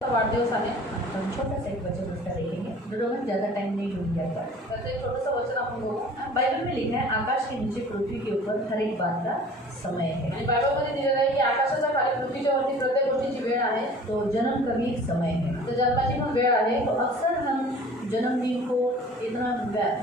वाढदिवस आहे. हम छोटा सा एक वचन उसका देखेंगे जो हम ज़्यादा टाइम नहीं लूँगी आपका। त्याचं एक छोटंसं वचन आपण बघू. बाइबल में लिखा है आकाश के नीचे पृथ्वी के ऊपर हर एक बात का समय है। आणि बायबलमध्ये दिलेलं आहे की आकाशाच्या खाली पृथ्वीच्या वरती प्रत्येक गोष्टीची वेळ आहे. तो जन्म का भी एक समय है। तर जन्माची पण वेळ आहे. तो अक्सर हम जन्मदिन को इतना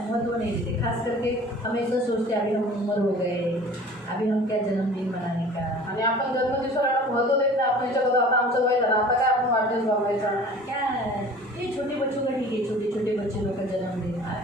महत्व नहीं देते, खास करके हम ऐसा सोचते अभी हम उम्र हो गए, अभी हम क्या जन्मदिन मनाने का। आणि आपण जन्मदिवसाला महत्त्व देत नाही. आपण विचार करतो आता आमचं वय झालं, आता काय आपण वाढदिवस बनवायचा. क्या ये छोटे बच्चों का ठीक है, छोटे छोटे बच्चे लोग का जन्मदिन है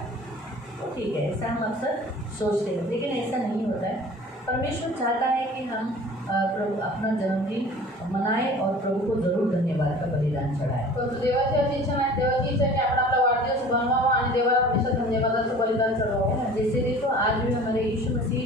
तो ठीक है, ऐसा हम अक्सर सोचते हैं, लेकिन ऐसा नहीं होता है। परमेश्वर चाहता है कि हम प्रभु अपना जन्मदिन मनाएं और प्रभु को ज़रूर धन्यवाद का बलिदान चढ़ाएं। परंतु देवाची अशी इच्छा नाही. देवाची इच्छा आहे की आपण आपला वाढदिवस बनवावा आणि देवाला हमेशा धन्यवादाचं बलिदान चढवावं. जैसे देखो आज भी हमारे यीशु मसीह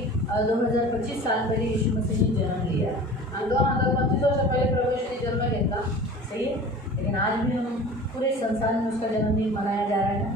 2025 साल पहले यीशु मसीह ने जन्म लिया आणि 2025 वर्ष पहिले प्रभू येशूने जन्म घेतला. सही है, लेकिन आज भी हम पूरे संसार में उसका जन्मदिन मनाया जा रहा है ना।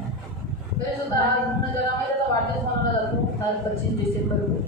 तरी सुद्धा आज पूर्ण जगामध्ये त्याचा वाढदिवस मनवला जातो. हर 25 दिसंबर को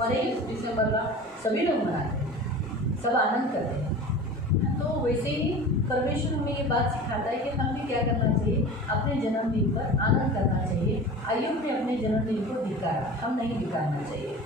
और 21 डिसेंबरला सभी लोग मनाते हैं, सब आनंद करते हैं। तो वैसे ही परमेश्वर हमें ये बात सिखाता है कि हम भी क्या करना चाहिए, अपने जन्मदिन पर आनंद करना चाहिए। अय्यूब ने अपने जन्मदिन को धिक्कारा, हम नहीं धिक्कारना चाहिए।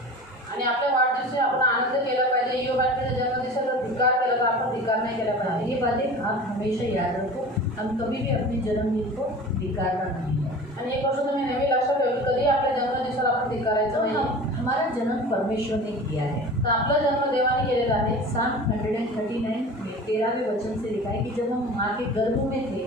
आणि आपल्या वाढदिवशी आपण आनंद केला पाहिजे. योबाने जन्मदिवसाचा धिक्कार केला तर आपण धिक्कार नाही केला पाहिजे. ये बातें आप हमेशा याद रखो, हम कभी भी अपने जन्मदिन को धिक्कारना नहीं है। आणि एक गोष्ट तुम्ही नेहमी लक्षात ठेवा, कधी आपल्या जन्मदिवसाला आपण धिक्कारायचं तो नाही. हमारा जन्म परमेश्वर ने किया है। तर आपला जन्म देवाने केलेला आहे. साम 139 में 13वें वचन से लिखा है कि जब हम माँ के गर्भ में थे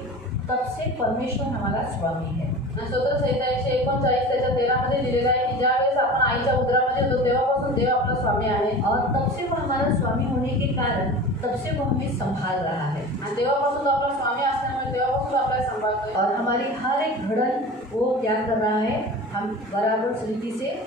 तब से परमेश्वर हमारा स्वामी है। आणि स्तोत्र संहिता 139 त्याच्या 13 मध्ये दिलेला आहे की ज्या वेळेस आपण आईच्या उदरामध्ये होतो तेव्हापासून देव आपला स्वामी आहे. और तब से वो हमारा स्वामी होने के कारण तब से वो हमें संभाल रहा है आणि देवापासून तो आपला स्वामी असल्यामुळे देवापासून तो आपल्याला सांभाळतोय. और हमारी हर एक घड़न वो क्या कर रहा है, हम बराबर रीति से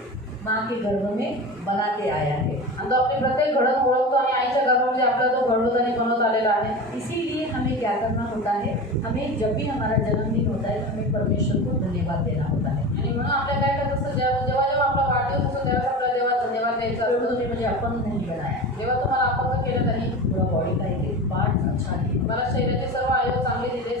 माँ के गर्भ में बनाते आया है। आणि तो आपली प्रत्येक घडण ओळखतो आणि आईच्या गर्भामध्ये आपला तो घडवत आणि बनवत आलेला आहे. इसीलिए हमें क्या करना होता है, हमें जब भी हमारा जन्मदिन होता है तो हमें परमेश्वर को धन्यवाद देना होता है। आणि म्हणून आपल्या काय करायचं असतं, जेव्हा जेव्हा आपला वाढदिवस असतो त्यावेळेस आपल्याला देवाला धन्यवाद द्यायचा प्रभु असतो. ने मुझे अपंग नहीं बनाया, देवा तुम्हाला अपंग केलं त्यांनी, पूरा बॉडी का एक एक पार्ट अच्छा दिया, मला शरीराचे सर्व अवयव चांगले दिले,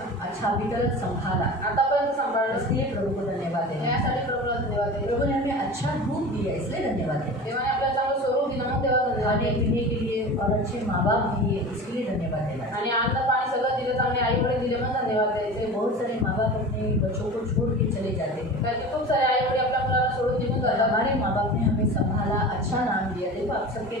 अच्छा अभी तक संभाला, आतापर्यंत सांभाळलं. इसलिए प्रभु को धन्यवाद देना। यासाठी प्रभूला धन्यवाद द्यायचे. प्रभु ने हमें अच्छा रूप दिया इसलिए धन्यवाद देना। देवाने आपल्याला चांगलं स्वरूप दिलं म्हणून देवाला धन्यवाद खाने द्यायचे. पीने के लिए और अच्छे माँ बाप दिए इसके लिए धन्यवाद देना। आणि अन्न पाणी सगळं दिलं, चांगले आई वडील दिले म्हणून धन्यवाद द्यायचे. बहुत सारे माँ बाप अपने बच्चों को छोड़ के चले जाते हैं, कारण की खूप सारे आई वडील आपल्या मुलाला सोडून निघून और जातात. हमारे माँ बाप ने हमें संभाला, अच्छा नाम दिया। देखो आप सबके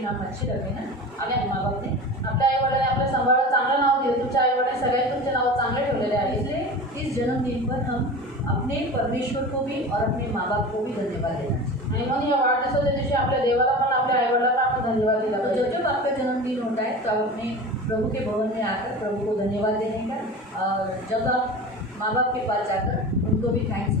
नाम अच्छे रखे ना, आणि माँ बाप ने, आपल्या आई वडिलांनी आपल्या सांभाळलं, चांगलं नाव दिलं. तुमच्या आई वडिलांनी सगळे तुमचे नाव चांगले ठेवलेले आहे. इसलिए इस जन्मदिन पर हम अपने परमेश्वर को भी और अपने माँ बाप को भी धन्यवाद देना चाहिए। आणि म्हणून या वाढदिवसाच्या दिवशी आपल्या देवाला पण आपल्या आई वडिलांना आपण धन्यवाद दिला तो पाहिजे. जब जब आपका जन्मदिन होता है तो आप अपने प्रभु के भवन में आकर प्रभु को धन्यवाद देने का, और जब आप माँ बाप के पास जाकर उनको भी थैंक्स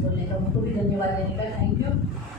बोलने का, उनको भी धन्यवाद देने का, थैंक यू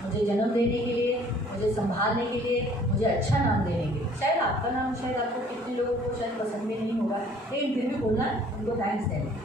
मुझे जन्म देने के लिए, मुझे संभालने के लिए, मुझे अच्छा नाम देने के लिए। शायद आपका नाम शायद आपको कितने लोगों को शायद पसंद भी नहीं होगा, लेकिन फिर भी बोलना, उनको थैंक्स देना।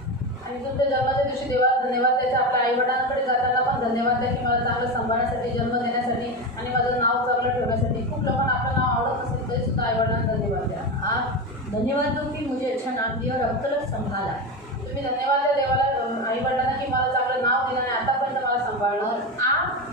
आणि तुमच्या जन्माच्या दिवशी देवाला धन्यवाद द्यायचा. आपल्या आई वडिलांकडे जाताना पण धन्यवाद द्या की मला चांगलं सांभाळण्यासाठी, जन्म देण्यासाठी आणि माझं नाव चांगलं ठेवण्यासाठी. खूप लोकांना आपलं नाव आवडत असेल तरी सुद्धा आई वडिलांना धन्यवाद द्या. आप धन्यवाद दो कि मुझे अच्छा नाम दिया और अब तक संभाला। तुम्ही धन्यवाद द्या देवाला, आई वडिलांना की मला चांगलं नाव दिलं आणि आतापर्यंत मला सांभाळलं. और आप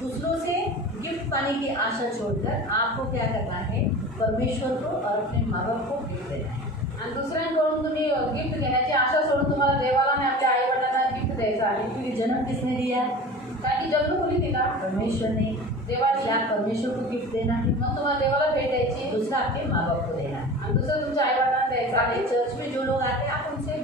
दूसरों से गिफ्ट पाने की आशा छोड़कर आपको क्या करना है, परमेश्वर को और अपने माँ बाप को गिफ्ट देना है। आणि दुसऱ्यांकडून तुम्ही गिफ्ट घेण्याची आशा सोडून तुम्हाला देवाला आणि आपल्या आई वडिलांना गिफ्ट द्यायचं आहे. क्योंकि जन्म किसने दिया है, कारण की जन्म कोणी दिला, परमेश्वर ने। देवाने. क्या परमेश्वर को गिफ्ट देना है, मग तुम्हाला देवाला भेट द्यायची दूसरा आपके माँ बाप को देना है। आणि दुसरं तुमच्या आई वडिलांना द्यायचं आहे. बाकी चर्च में जो लोग आते हैं आप उनसे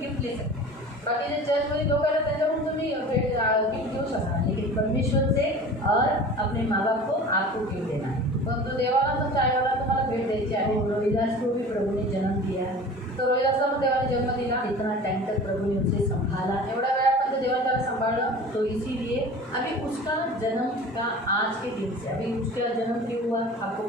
गिफ्ट ले सकते हैं, बाकीचे चर्चमध्ये लोक आले त्यांच्याकडून तुम्ही भेट गिफ्ट घेऊ शकता. लेकिन परमेश्वर से और अपने माँ बाप को आपको गिफ्ट देना है। परंतु देवाला तुमच्या आई वडिलांना तुम्हाला भेट द्यायची आहे. और रविदास को भी प्रभु ने जन्म दिया है, तर रोहिदासला पण देवाने जन्म दिला. इतना टाइम तक प्रभु ने उसे संभाला, एवढ्या वेळापर्यंत देवाने त्याला सांभाळलं. तो इसीलिए अभी उसका जन्म का आज के दिन से, अभी उसका जन्म क्यों हुआ आपको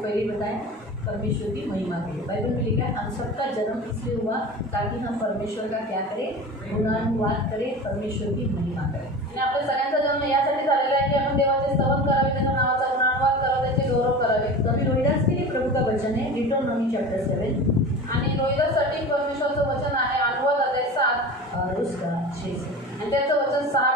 पहले बताएं, परमेश्वर की महिमा के लिए। बाइबल में लिखा है हम सबका जन्म इसलिए हुआ ताकि हम परमेश्वर का क्या करें, गुणानुवाद करें, परमेश्वर की महिमा करें। आणि आपल्या सगळ्यांचा जन्म यासाठी झालेला आहे की आपण देवाचे स्तवन करावे, त्याच्या नावाचा गुणानुवाद करावा, त्याचे गौरव करावे. तो अभी रोहिदास के लिए प्रभु का वचन है, डिटोनॉमी चैप्टर 7। आणि रोहिदाससाठी परमेश्वरचं वचन आहे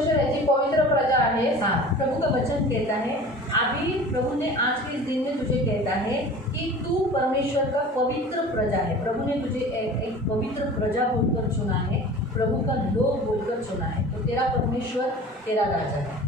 परमेश्वर याची पवित्र प्रजा आहे। हाँ, प्रभु का वचन कहता है, अभी प्रभु ने आज के इस दिन में तुझे कहता है कि तू परमेश्वर का पवित्र प्रजा है। प्रभु ने तुझे एक पवित्र प्रजा बोलकर चुना है, प्रभु का लोग बोलकर चुना है। तो तेरा परमेश्वर तेरा राजा है,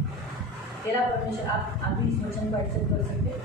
तेरा परमेश्वर। आप भी इस वचन को एक्सेप्ट कर सकते हो।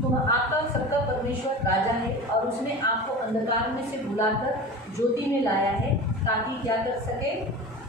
तो आपका सबका परमेश्वर राजा है और उसने आपको अंधकार में से बुलाकर ज्योति में लाया है, ताकि क्या कर सके।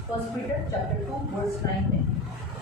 1 पीटर चैप्टर 2 वर्स 9 में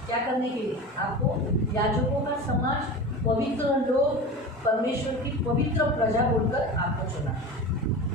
क्या करने के लिए आपको याजकों का समाज, पवित्र लोग, परमेश्वर की पवित्र प्रजा बोलकर आपको चुना।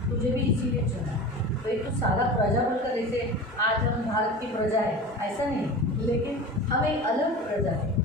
तुझे भी इसीलिए चुना। तो एक तो सारा प्रजा बोलकर, जैसे आज हम भारत की प्रजा है ऐसा नहीं, लेकिन हम एक अलग प्रजा है।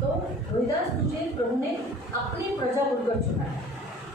तो रोहिदास, तुझे प्रभु ने अपनी प्रजा बोलकर चुना है।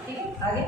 ठीक है, आगे।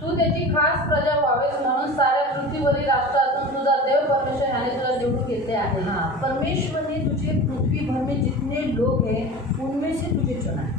तू त्याची खास प्रजा व्हावेस म्हणून साऱ्या पृथ्वीवरील राष्ट्रातून तुझा देव परमेश्वर याने तुला निवडून घेतले आहे। हाँ, परमेश्वर ने तुझे पृथ्वी भर में जितने लोग हैं उनमें से तुझे चुना है।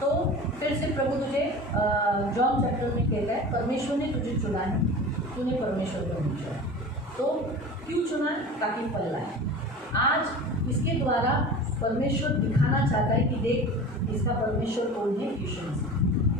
तो फिर से प्रभु तुझे जॉन चैप्टर में कहता है, परमेश्वर ने तुझे चुना है, तूने परमेश्वर को नहीं चुना। तो क्यों चुना? ताकि फल लाए। आज इसके द्वारा परमेश्वर दिखाना चाहता है कि देख इसका परमेश्वर कौन है, यीशु मसीह।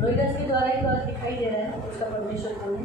रोहिदास के द्वारा ही तो आज दिखाई दे रहा है ना उसका परमेश्वर कौन है,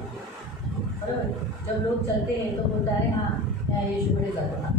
बरोबर। जब लोग चलते हैं तो बोलता है हाँ मैं येशूकडे जातो ना,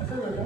असं बोलतो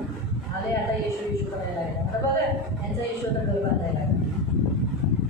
आले आता येशू करायला लागला, बरोबर है। यांचा येशू आता घर बांधायला लागला,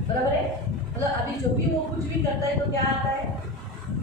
बराबर है। मतलब अभी जो भी वो कुछ भी करता है तो क्या आता है,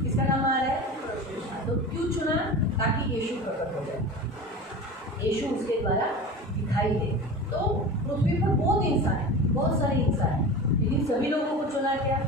किसका नाम आ रहा है, तो क्यों चुना? ताकि यीशु प्रकट हो जाए, यीशु उसके द्वारा दिखाई दे। तो पृथ्वी पर बहुत इंसान है, बहुत सारे इंसान हैं, लेकिन सभी लोगों को चुना क्या?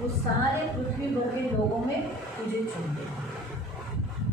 वो सारे पृथ्वी भर के लोगों में तुझे चुन लिया,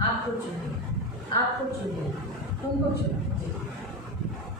आपको चुन लिया, आपको चुन लिया, तुमको चुना।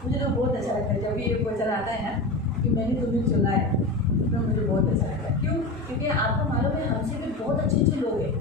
मुझे तो बहुत अच्छा लगता है जब भी ये क्वेश्चन आता है ना कि मैंने तुम्हें चुना है, तो मुझे बहुत अच्छा लगता है। क्यों? क्योंकि आपको मालूम है हमसे भी बहुत अच्छे अच्छे लोग हैं,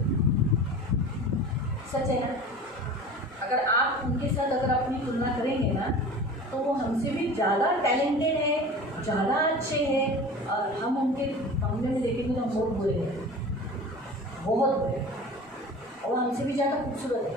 सच है ना। अगर आप उनके साथ अगर अपनी तुलना करेंगे ना तो वो हमसे भी ज़्यादा टैलेंटेड है, ज़्यादा अच्छे हैं, और हम उनके मामले में देखेंगे तो हम बहुत बुरे हैं, बहुत बुरे, और हमसे भी ज़्यादा खूबसूरत है।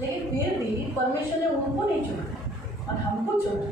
लेकिन फिर भी परमेश्वर ने उनको नहीं चुना और हमको चुना।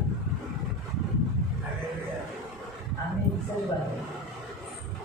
हमें सच बात है,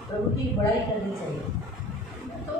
प्रभु की बड़ाई करनी चाहिए। तो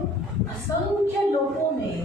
असंख्य लोगों में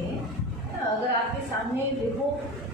अगर आपके सामने देखो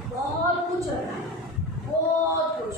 बहुत कुछ रखा है, बहुत कुछ,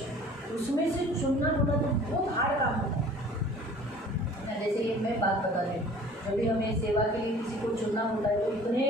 उसमें से चुनना ढूंढना तो बहुत हार्ड काम होता है। जैसे ये मैं बात बता रही हूँ, जब भी हमें सेवा के लिए किसी को चुनना होता है तो इतने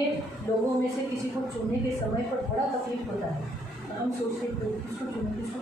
लोगों में से किसी को चुनने के समय पर बड़ा तकलीफ होता है। तो हम सोचते हैं किसको चुने, तो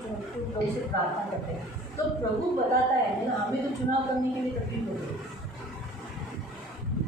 प्रभु से प्रार्थना करते हैं। तो प्रभु बताता है ना, हमें तो चुनाव करने के लिए तकलीफ होती है,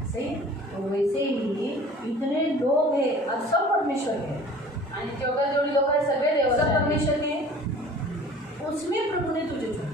सही। तो वैसे ही इतने लोग हैं और सब परमेश्वर के आणि जेवढा जेवढी लोक आहेत सगळे देव सब परमेश्वर के, उसमें प्रभु ने तुझे चुना,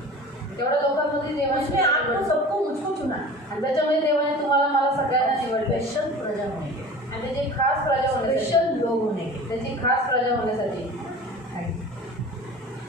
तेवढ्या लोकांमध्ये देवाने उसने आपको सबको मुझको चुना, आणि त्याच्यामध्ये देवाने तुम्हाला मला सगळ्यांना निवडले स्पेशल प्रजा होने के, आणि त्याची खास प्रजा होण्यासाठी, स्पेशल लोग होने के। त्याची खास प्रजा होण्यासाठी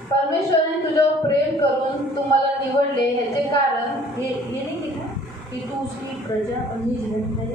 परमेश्वराने तुझ्यावर प्रेम करून तुम्हाला निवडले। ह्याचे कारण ये नहीं लिखा कि तू उसकी प्रजा और निज जन है,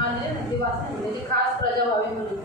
आलेले ना ते वाचन, त्याची खास प्रजा व्हावी म्हणून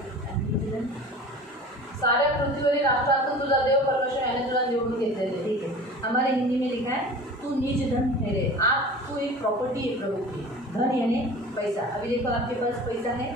साऱ्या पृथ्वीवरील राष्ट्रातून तुझा देव परमेश्वर याने तुला निवडून घेतलेले। ठीक है, हमारे हिंदी में लिखा है तू निज धन ठहरे। आपको एक प्रॉपर्टी है प्रभु की, धन यानी पैसा। अभी देखो आपके पास पैसा है,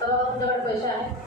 तर बाबा तुझ्याकडे पैसे आहेत,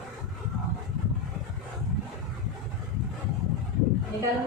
निकालो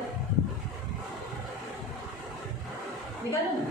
निकालो ना,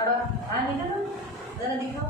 आडा हाँ निकालो, जरा दिखाओ,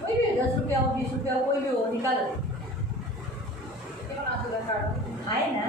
कोई भी 10 रुपया हो, 20 रुपया हो, कोई भी हो, निकालो। ते पण असं काढ आहे ना,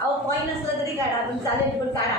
अहो कॉईन असलं तरी काढा, पण चालेल, पण काढा।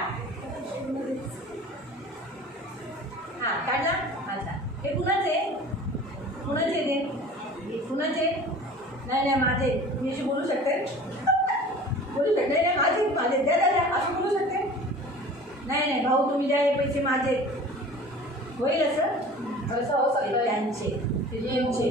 हां काढला, अच्छा हे कुणाचे, कुणाचे ते, कुणाचे? नाही माझे, मी अशी बोलू शकते, बोलू शकते, नाही माझे माझे द्या द्या असं बोलू शकते, नाही भाऊ तुम्ही द्या, हे पैसे माझे, होईल असं? असं हो सकतं त्यांचे, तुमचे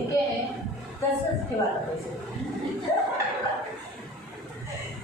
तसंच ठेवा पैसे।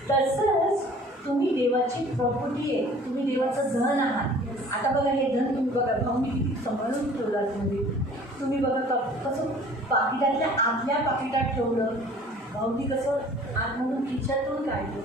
तसंच तुम्ही देवाची प्रॉपर्टी आहे, तुम्ही देवाचं धन आहात। आता बघा हे धन तुम्ही बघा, भाऊनी किती सांभाळून ठेवला तुम्ही, तुम्ही बघा कसं पाकिटातल्या आतल्या पाकिटात ठेवलं, भाऊनी कसं आतमधून खिशातून काढलं,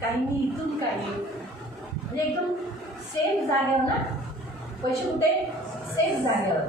काहींनी इथून काढले, म्हणजे एकदम सेफ जागेवर ना. पैसे कुठे? सेफ जागेवर,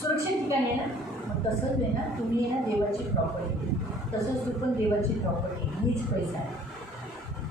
सुरक्षित ठिकाणी आहे ना. मग तसंच आहे ना, तुम्ही आहे ना देवाची प्रॉपर्टी, तसंच तू पण देवाची प्रॉपर्टी, हीच पैसा आहे.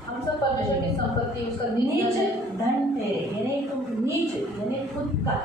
आमचं परमेश्वर की संपत्ति उसका नीच धन थे, यानी तुम नीच यानी खुद का,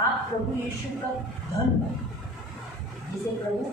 आप प्रभु यीशु का धन हो, जिसे प्रभु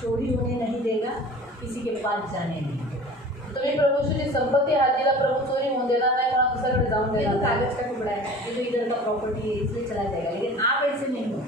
चोरी होने नहीं देगा, किसी के पास जाने नहीं देगा. तुम्ही प्रभूची संपत्ती हात दिला, प्रभू चोरी होऊन देणार नाही, कोणा दुसऱ्याकडे जाऊन ये तो देणार नाही. कागज का टुकड़ा है, ये तो इधर का प्रॉपर्टी है, इसलिए चला जाएगा. लेकिन आप ऐसे नहीं हो,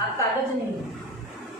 आप कागज नहीं हो.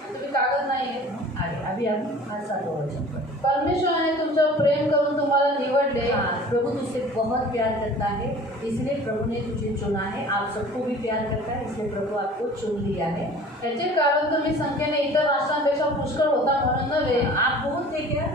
तुम्ही कागद नाही आहे. आगे अभी हम हर साल वचन पढ़ें. परमेश्वराने तुमच्यावर प्रेम करून तुम्हाला निवडले. हाँ, प्रभु तुझसे बहुत प्यार करता है, इसलिए प्रभु ने तुझे चुना है. आप सबको भी प्यार करता है, इसलिए प्रभु आपको चुन लिया है. याचे कारण तुम्ही संख्येने इतर राष्ट्रांपेक्षा पुष्कळ होता म्हणून नव्हे. आप बहुत थे क्या?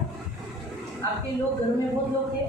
आपके लोग घर में बहुत लोग थे.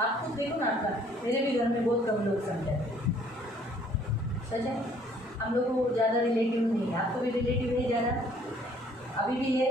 आप खुद देखो ना, आपका मेरे भी घर में बहुत कम लोग समझे. सच है, हम लोग को ज़्यादा रिलेटिव नहीं है. आपको भी रिलेटिव है ज़्यादा, अभी भी है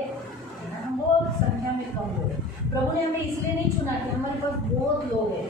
ना. हम बहुत संख्या में कम लोग हैं. प्रभु ने हमें इसलिए नहीं चुना कि हमारे पास बहुत लोग हैं,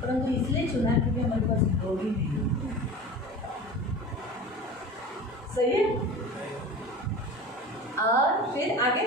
परंतु इसलिए चुना क्योंकि हमारे पास लोग ही नहीं. सही है. और फिर आगे,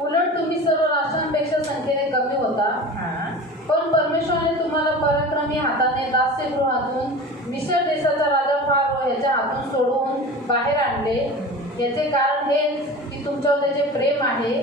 उलट तुम्ही सर्व राष्ट्रांपेक्षा संख्येने कमी होता. हाँ, पण परमेश्वराने तुम्हाला पराक्रमी हाताने दास्यगृहातून मिस्र देशाचा राजा फारो ह्याच्या हातून सोडवून बाहेर आणले. याचे कारण हेच की तुमच्यावर त्याचे प्रेम आहे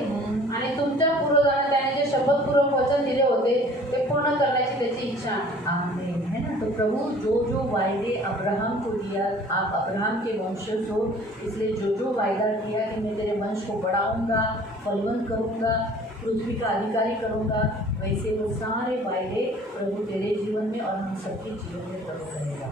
आणि तुमच्या पूर्वजांना त्याने जे शपथपूर्वक वचन दिले होते ते पूर्ण करण्याची त्याची इच्छा आहे. आमीन. है ना. तो प्रभु जो वायदे अब्राहम को दिया, आप अब्राहम के वंशज हो, इसलिए जो वायदा किया कि मैं तेरे वंश को बढ़ाऊंगा, फलवंत करूंगा, पृथ्वी का अधिकारी करूंगा, वैसे वो सारे वायदे प्रभु तेरे जीवन में और हम सबके जीवन में प्रभु करेगा.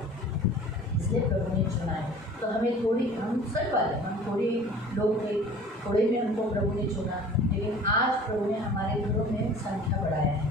इसलिए प्रभु ने चुना है. तो हमें थोड़ी, हम सब वाले, हम थोड़े लोग थे, थोड़े में हमको प्रभु ने चुना, लेकिन आज प्रभु ने हमारे घरों में संख्या बढ़ाया है.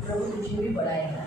प्रभु तुझे भी बढ़ाएगा,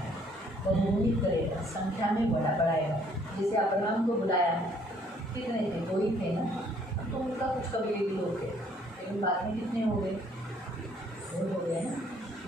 बहुगुणित करेगा, संख्या में बढ़ाएगा. जैसे अब्राहम को बुलाया, कितने थे? 2 ही थे ना. तो उनका कुछ कबीले लोग थे, लेकिन बाद में कितने हो गए? 2 हो गए ना.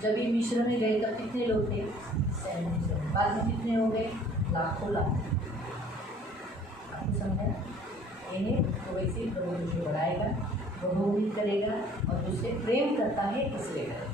जब ये मिस्र में गए तब कितने लोग थे? 7. बाद में कितने हो गए? लाखों लाख. आपको समझा? इन्हें तो वैसे ही प्रभु तुझे बढ़ाएगा, बहुगुणित करेगा और तुझसे प्रेम करता है इसलिए करेगा.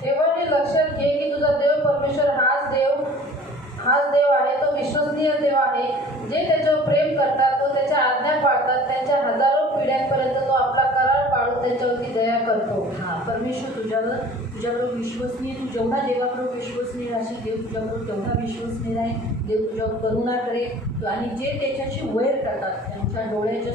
तेव्हा मी लक्षात घे की तुझा देव परमेश्वर हाच देव आहे. तो विश्वसनीय देव आहे. जे त्याच्यावर प्रेम करतात, तो त्याच्या आज्ञा पाळतात, त्यांच्या हजारो पिढ्यांपर्यंत तो आपला करार पाळून त्यांच्यावरती दया करतो. हाँ, परमेश्वर तुझ्याबरोबर विश्वसनीय. तू जेवढा देवाबरोबर विश्वसनीय राहशील, देव तुझ्याबरोबर तेवढा विश्वसनीय राहील. देव तुझ्यावर करुणा करेल. आणि जे त्याच्याशी वैर करतात त्यांच्या डोळ्याच्या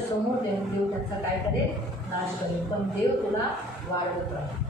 समोर देव त्यांचा काय करेल? नाश करेल. पण देव तुला वाढवत राहील.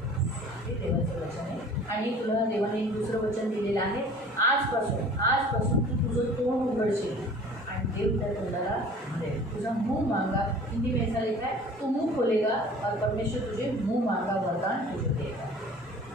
हे देवाचं वचन आहे. आणि तुला देवाने एक दुसरं वचन दिलेलं आहे. आजपासून तू तुझं तोंड उघडशील आणि देव त्या तोंडाला भरेल. तुझा मुंह मांगा, हिंदी में ऐसा लिखा है, तू मुंह खोलेगा और परमेश्वर तुझे मुंह मांगा वरदान तुझे देगा.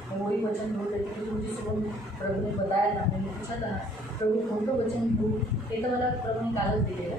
मैं वही वचन बोल रही थी, मुझे सुबह प्रभु ने बताया था. मैंने पूछा था प्रभु कोणतं वचन घेऊ, ते तर मला प्रभूने कालच दिलेलं.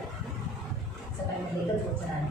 सकाळी मला एकच वचन आहे.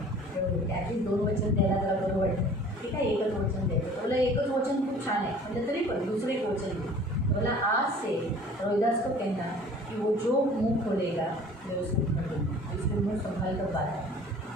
ॲटलीस्ट 2 वचन द्यायला जरा बरं वाटतं. ठीक आहे, एकच वचन द्यायचं. मला एकच वचन खूप छान आहे, म्हणजे तरी पण दुसरं एक वचन दे. बोला आज से रोहिदास को कहना कि वो जो मुंह खोलेगा मैं उसको भर दूँगा. उसको मुँह संभाल कर बात है.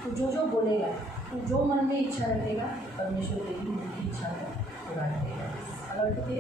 तू जो बोलेगा, तू जो मन में इच्छा रखेगा, परमेश्वर तेरी मन की इच्छा को पूरा करेगा. मला वाटतं ते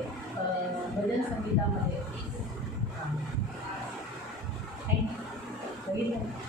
भजन संगीतामध्ये बघितलं.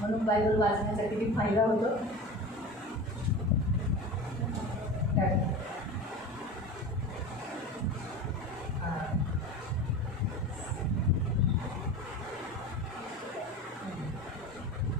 म्हणून बायबल वाचण्याचा किती फायदा होतो.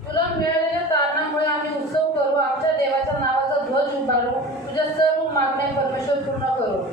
तुला मिळालेल्या तारणामुळे आम्ही उत्सव करू, आमच्या देवाच्या नावाचा ध्वज उभारू, तुझ्या सर्व मागण्या परमेश्वर पूर्ण करू.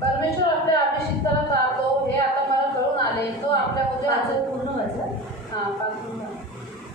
परमेश्वर आपल्या अभिषिक्ताला चालतो हे आता मला कळून आले. तो आपल्या वाचन पूर्ण वाचन. हाँ 5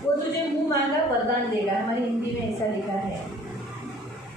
वो तुझे मुंह मांगा वरदान देगा. हमारी हिंदी में ऐसा लिखा है,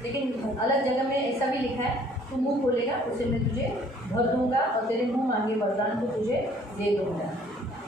लेकिन अलग जगह में ऐसा भी लिखा है तू मुंह खोलेगा उसे मैं तुझे भर दूंगा और तेरे मुंह मांगे वरदान को तुझे दे दूंगा।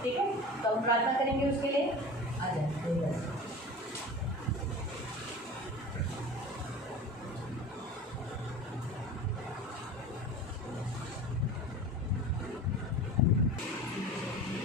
ठीक है, तो हम प्रार्थना करेंगे उसके लिए। आ जाए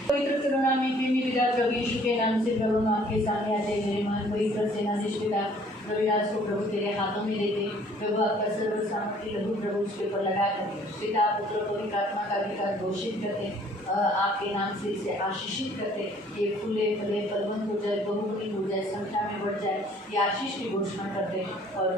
पवित्र करुणामय प्रेमी पिता प्रभु यीशु के नाम से प्रभु हम आपके सामने आते हैं। मेरे महान पवित्र सेनाधीश पिता रविराज को प्रभु तेरे हाथों में देते। प्रभु आपका सर्व सामर्थ्य लघु प्रभु उसके ऊपर लगा करके पिता पुत्र पवित्र आत्मा का अधिकार घोषित करते, आपके नाम से इसे आशीषित करते। ये फूले फले फलवंत हो जाए, बहुगुणी हो जाए, संख्या में बढ़ जाए, ये आशीष की घोषणा करते। और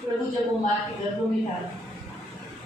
प्रभु जब वो माँ के गर्भों में था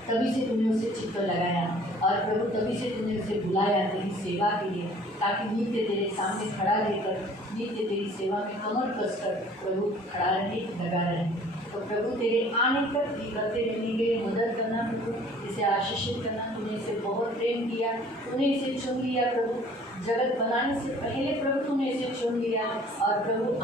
तभी से तुमने उसे चित्त लगाया और प्रभु तभी से तुमने उसे बुलाया तेरी सेवा के लिए, ताकि नित्य तेरे सामने खड़ा रहकर नित्य तेरी सेवा में कमर कसकर प्रभु खड़ा रहे, लगा रहे। तो प्रभु तेरे आने तक ये करते रहने के लिए मदद करना, प्रभु इसे आशीषित करना। तूने इसे बहुत प्रेम किया, तूने इसे चुन लिया प्रभु, जगत बनाने से पहले प्रभु तूने इसे चुन लिया और प्रभु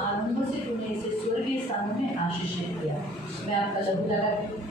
आनंदों से तूने इसे स्वर्गीय स्थानों में आशीषित किया। मैं आपका लघु लगा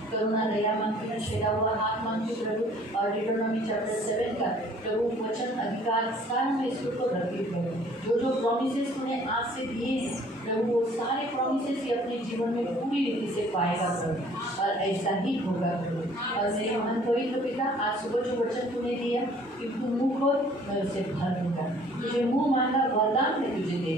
करुणा दया मांगती हूँ, छेदा हुआ हाथ मांगती हूँ प्रभु। और डिटोनॉमी चैप्टर 7 का प्रभु वचन अधिकार स्थान में इसके ऊपर रखित करो। जो जो प्रॉमिसेस तूने आज से दिए हैं प्रभु, वो सारे प्रॉमिसेस ही अपने जीवन में पूरी रीति से पाएगा प्रभु, और ऐसा ही होगा प्रभु। और मेरे महान पवित्र पिता, आज सुबह जो वचन तूने दिया कि तू मुँह खोल मैं उसे भर दूंगा, तुझे मुँह मांगा वरदान मैं तुझे दे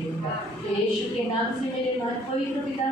दूंगा। तो यीशु के नाम से मेरे महान पवित्र पिता,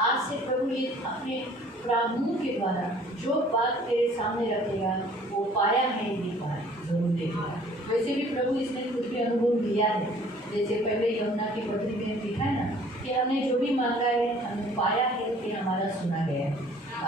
आज से प्रभु ये अपने मुँह के द्वारा जो बात तेरे सामने रखेगा वो पाया है नहीं पाया जरूर देखेगा। वैसे भी प्रभु इसने खुद भी अनुभव लिया है, जैसे पहले यमुना की पत्री में लिखा है ना कि हमने जो भी मांगा है हमने पाया है कि हमारा सुना गया है।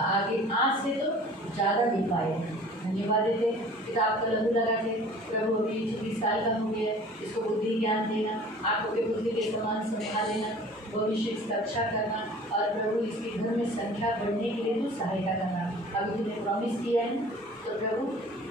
आगे आज से तो ज़्यादा भी पाए। धन्यवाद देते किताब का लघु लगा के प्रभु अभी 26 साल का हो गया, इसको बुद्धि ज्ञान देना, आंखों के बुद्धि के समान समझा देना, भविष्य की रक्षा करना और प्रभु इसकी घर में संख्या बढ़ने के लिए तो सहायता करना। अभी तुमने प्रॉमिस किया है तो प्रभु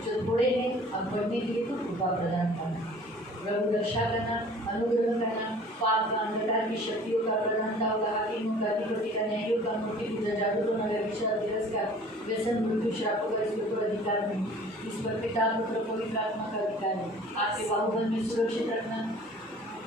जो थोड़े हैं अब बढ़ने के लिए तो कृपा प्रदान करना। प्रभु रक्षा करना, अनुग्रह करना, पाप का अंधकार की शक्तियों का प्रधानता होगा, हाकिमों का अधिपति का न्यायों का मूर्ति पूजा जागरूक नगर विशाल तिरस्कार व्यसन मृत्यु श्रापों का इसके ऊपर अधिकार नहीं। इस पर पिता पुत्र पवित्र आत्मा का अधिकार है। आपके बाहुबल में सुरक्षित रखना,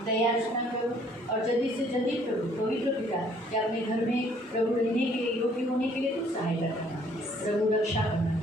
दया रखना प्रभु, और जल्दी से जल्दी प्रभु पवित्र पिता या अपने घर में प्रभु रहने के लिए योग्य होने के लिए तो सहायता करना, प्रभु रक्षा करना।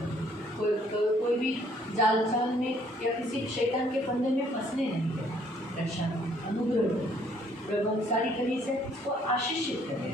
कोई भी जाल चाल में या किसी शैतान के फंदे में फंसने नहीं देना, रक्षा करना, अनुग्रह प्रभु सारी कली से उसको आशीषित करें।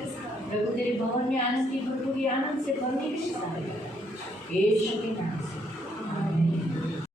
प्रभु तेरे भवन में आनंद की भरपूरी आनंद से भरने की सहायता करें, यीशु के नाम से।